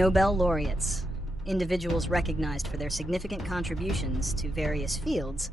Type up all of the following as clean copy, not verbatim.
Nobel laureates, individuals recognized for their significant contributions to various fields,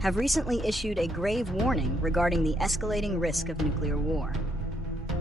have recently issued a grave warning regarding the escalating risk of nuclear war.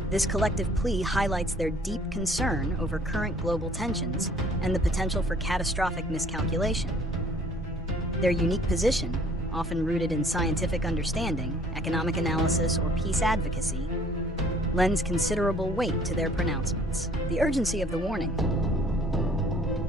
This collective plea highlights their deep concern over current global tensions and the potential for catastrophic miscalculation. Their unique position, often rooted in scientific understanding, economic analysis, or peace advocacy, lends considerable weight to their pronouncements. The urgency of the warning.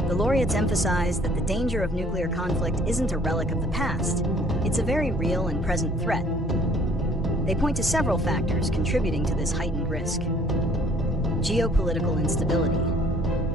The laureates emphasize that the danger of nuclear conflict isn't a relic of the past, it's a very real and present threat. They point to several factors contributing to this heightened risk. Geopolitical instability.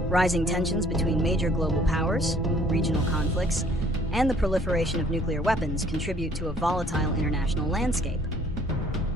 Rising tensions between major global powers, regional conflicts, and the proliferation of nuclear weapons contribute to a volatile international landscape.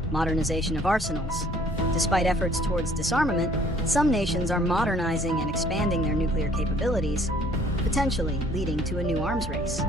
Modernization of arsenals. Despite efforts towards disarmament, some nations are modernizing and expanding their nuclear capabilities, potentially leading to a new arms race.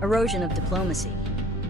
Erosion of diplomacy.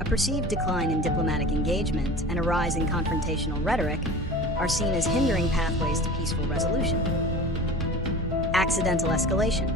A perceived decline in diplomatic engagement and a rise in confrontational rhetoric are seen as hindering pathways to peaceful resolution. Accidental escalation.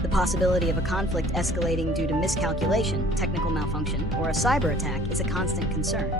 The possibility of a conflict escalating due to miscalculation, technical malfunction, or a cyber attack is a constant concern.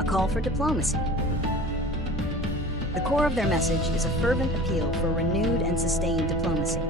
A call for diplomacy. The core of their message is a fervent appeal for renewed and sustained diplomacy.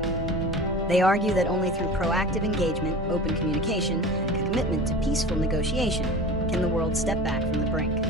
They argue that only through proactive engagement, open communication, commitment to peaceful negotiation can the world step back from the brink.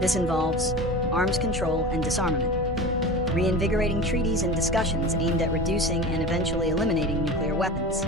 This involves arms control and disarmament, reinvigorating treaties and discussions aimed at reducing and eventually eliminating nuclear weapons,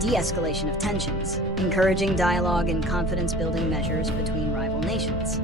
de-escalation of tensions, encouraging dialogue and confidence-building measures between rival nations,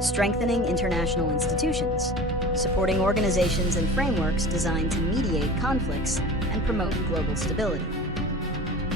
strengthening international institutions, supporting organizations and frameworks designed to mediate conflicts and promote global stability.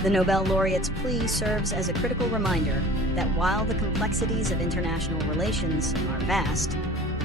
The Nobel laureates' plea serves as a critical reminder that while the complexities of international relations are vast,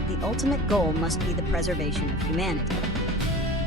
the ultimate goal must be the preservation of humanity.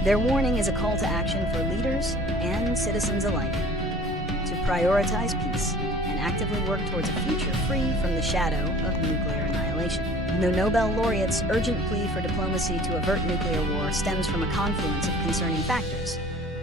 Their warning is a call to action for leaders and citizens alike to prioritize peace and actively work towards a future free from the shadow of nuclear annihilation. The Nobel laureates' urgent plea for diplomacy to avert nuclear war stems from a confluence of concerning factors,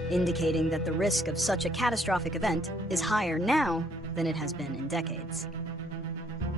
indicating that the risk of such a catastrophic event is higher now than it has been in decades.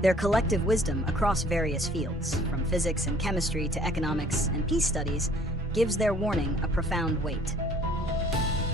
Their collective wisdom across various fields, from physics and chemistry to economics and peace studies, gives their warning a profound weight.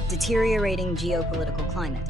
Deteriorating geopolitical climate.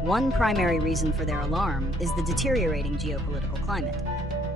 One primary reason for their alarm is the deteriorating geopolitical climate.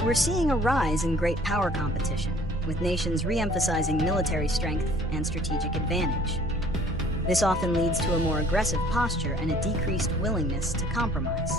We're seeing a rise in great power competition, with nations re-emphasizing military strength and strategic advantage. This often leads to a more aggressive posture and a decreased willingness to compromise.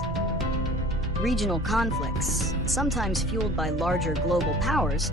Regional conflicts, sometimes fueled by larger global powers,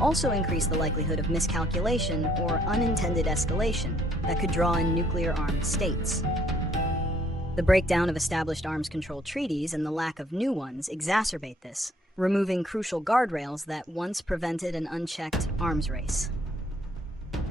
also increase the likelihood of miscalculation or unintended escalation that could draw in nuclear-armed states. The breakdown of established arms control treaties and the lack of new ones exacerbate this, removing crucial guardrails that once prevented an unchecked arms race.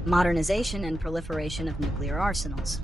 Modernization and proliferation of nuclear arsenals.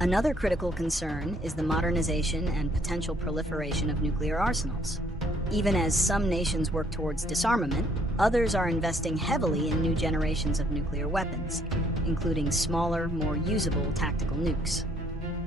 Another critical concern is the modernization and potential proliferation of nuclear arsenals. Even as some nations work towards disarmament, others are investing heavily in new generations of nuclear weapons, including smaller, more usable tactical nukes.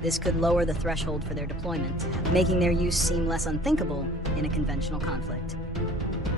This could lower the threshold for their deployment, making their use seem less unthinkable in a conventional conflict.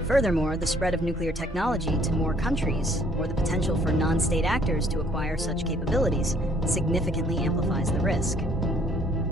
Furthermore, the spread of nuclear technology to more countries, or the potential for non-state actors to acquire such capabilities, significantly amplifies the risk.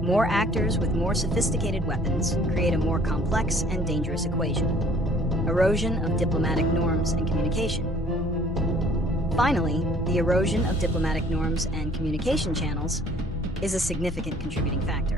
More actors with more sophisticated weapons create a more complex and dangerous equation. Erosion of diplomatic norms and communication. Finally, the erosion of diplomatic norms and communication channels is a significant contributing factor.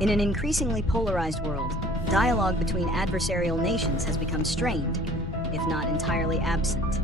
In an increasingly polarized world, dialogue between adversarial nations has become strained, if not entirely absent.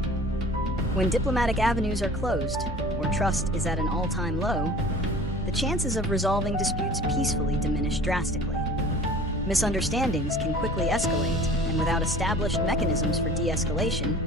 When diplomatic avenues are closed, or trust is at an all-time low, the chances of resolving disputes peacefully diminish drastically. Misunderstandings can quickly escalate, and without established mechanisms for de-escalation,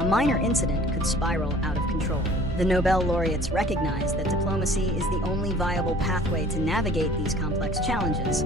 a minor incident could spiral out of control. The Nobel laureates recognize that diplomacy is the only viable pathway to navigate these complex challenges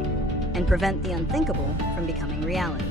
and prevent the unthinkable from becoming reality.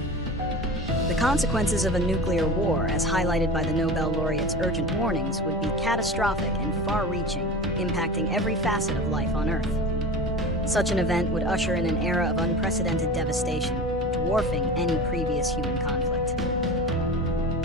The consequences of a nuclear war, as highlighted by the Nobel Laureates' urgent warnings, would be catastrophic and far-reaching, impacting every facet of life on Earth. Such an event would usher in an era of unprecedented devastation, dwarfing any previous human conflict.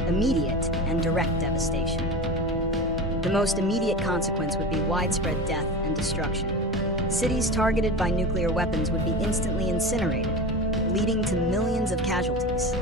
Immediate and direct devastation. The most immediate consequence would be widespread death and destruction. Cities targeted by nuclear weapons would be instantly incinerated, leading to millions of casualties.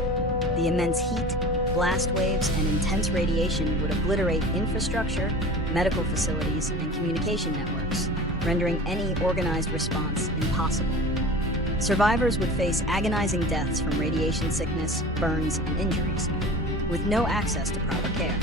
The immense heat, blast waves, and intense radiation would obliterate infrastructure, medical facilities, and communication networks, rendering any organized response impossible. Survivors would face agonizing deaths from radiation sickness, burns, and injuries, with no access to proper care.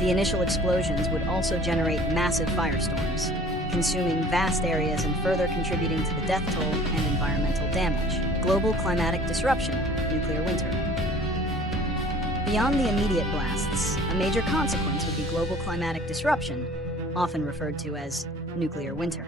The initial explosions would also generate massive firestorms, consuming vast areas and further contributing to the death toll and environmental damage. Global climatic disruption, nuclear winter. Beyond the immediate blasts, a major consequence would be global climatic disruption, often referred to as nuclear winter.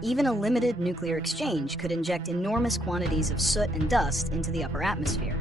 Even a limited nuclear exchange could inject enormous quantities of soot and dust into the upper atmosphere.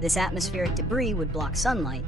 This atmospheric debris would block sunlight,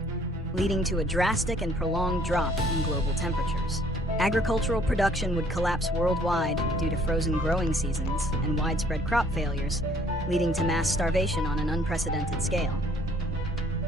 leading to a drastic and prolonged drop in global temperatures. Agricultural production would collapse worldwide due to frozen growing seasons and widespread crop failures, leading to mass starvation on an unprecedented scale.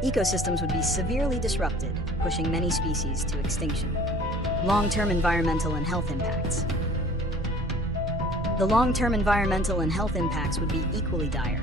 Ecosystems would be severely disrupted, pushing many species to extinction. Long-term environmental and health impacts. The long-term environmental and health impacts would be equally dire.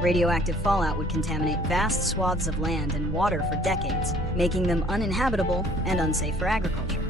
Radioactive fallout would contaminate vast swaths of land and water for decades, making them uninhabitable and unsafe for agriculture.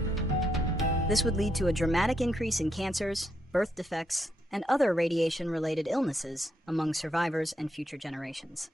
This would lead to a dramatic increase in cancers, birth defects, and other radiation-related illnesses among survivors and future generations.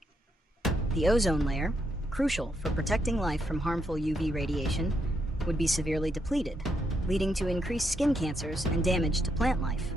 The ozone layer, crucial for protecting life from harmful UV radiation, would be severely depleted, leading to increased skin cancers and damage to plant life.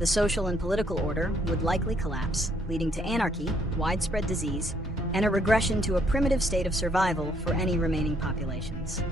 The social and political order would likely collapse, leading to anarchy, widespread disease, and a regression to a primitive state of survival for any remaining populations.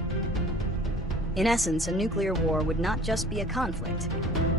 In essence, a nuclear war would not just be a conflict,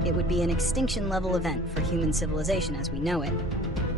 it would be an extinction-level event for human civilization as we know it,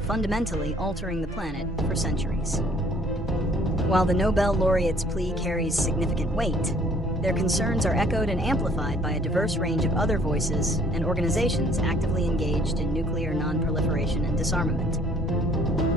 fundamentally altering the planet for centuries. While the Nobel Laureates' plea carries significant weight, their concerns are echoed and amplified by a diverse range of other voices and organizations actively engaged in nuclear non-proliferation and disarmament.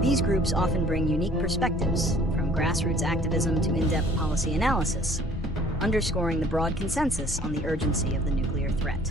These groups often bring unique perspectives, from grassroots activism to in-depth policy analysis, underscoring the broad consensus on the urgency of the nuclear threat.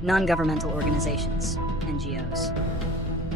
Non-governmental organizations, NGOs.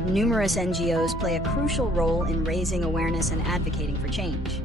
Numerous NGOs play a crucial role in raising awareness and advocating for change.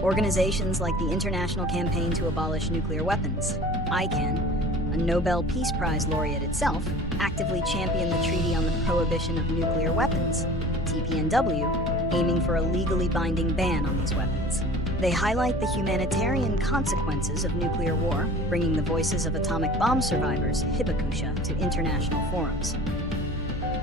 Organizations like the International Campaign to Abolish Nuclear Weapons, ICAN, a Nobel Peace Prize laureate itself, actively championed the Treaty on the Prohibition of Nuclear Weapons, TPNW, aiming for a legally binding ban on these weapons. They highlight the humanitarian consequences of nuclear war, bringing the voices of atomic bomb survivors, hibakusha, to international forums.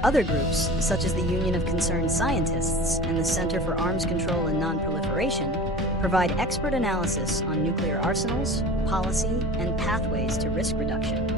Other groups, such as the Union of Concerned Scientists and the Center for Arms Control and Non-Proliferation, provide expert analysis on nuclear arsenals, policy, and pathways to risk reduction,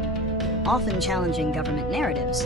often challenging government narratives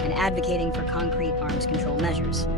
and advocating for concrete arms control measures.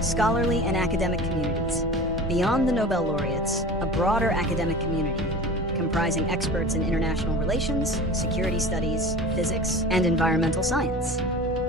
Scholarly and academic communities. Beyond the Nobel laureates, a broader academic community, comprising experts in international relations, security studies, physics, and environmental science,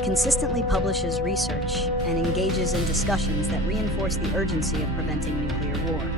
consistently publishes research and engages in discussions that reinforce the urgency of preventing nuclear war.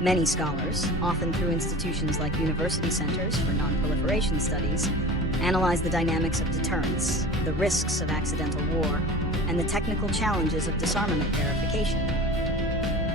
Many scholars, often through institutions like university centers for non-proliferation studies, analyze the dynamics of deterrence, the risks of accidental war, and the technical challenges of disarmament verification.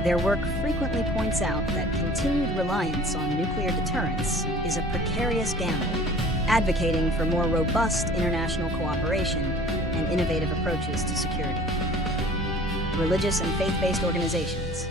Their work frequently points out that continued reliance on nuclear deterrence is a precarious gamble, advocating for more robust international cooperation and innovative approaches to security. Religious and faith-based organizations.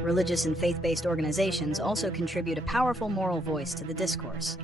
Religious and faith-based organizations also contribute a powerful moral voice to the discourse.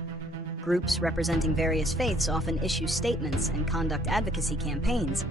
Groups representing various faiths often issue statements and conduct advocacy campaigns,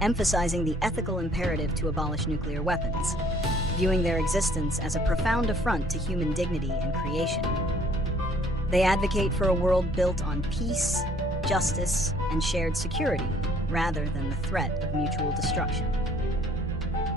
emphasizing the ethical imperative to abolish nuclear weapons, viewing their existence as a profound affront to human dignity and creation. They advocate for a world built on peace, justice, and shared security, rather than the threat of mutual destruction.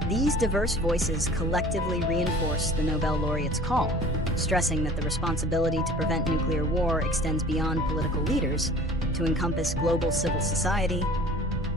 These diverse voices collectively reinforce the Nobel laureates' call, stressing that the responsibility to prevent nuclear war extends beyond political leaders to encompass global civil society,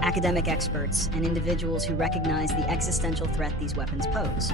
academic experts, and individuals who recognize the existential threat these weapons pose.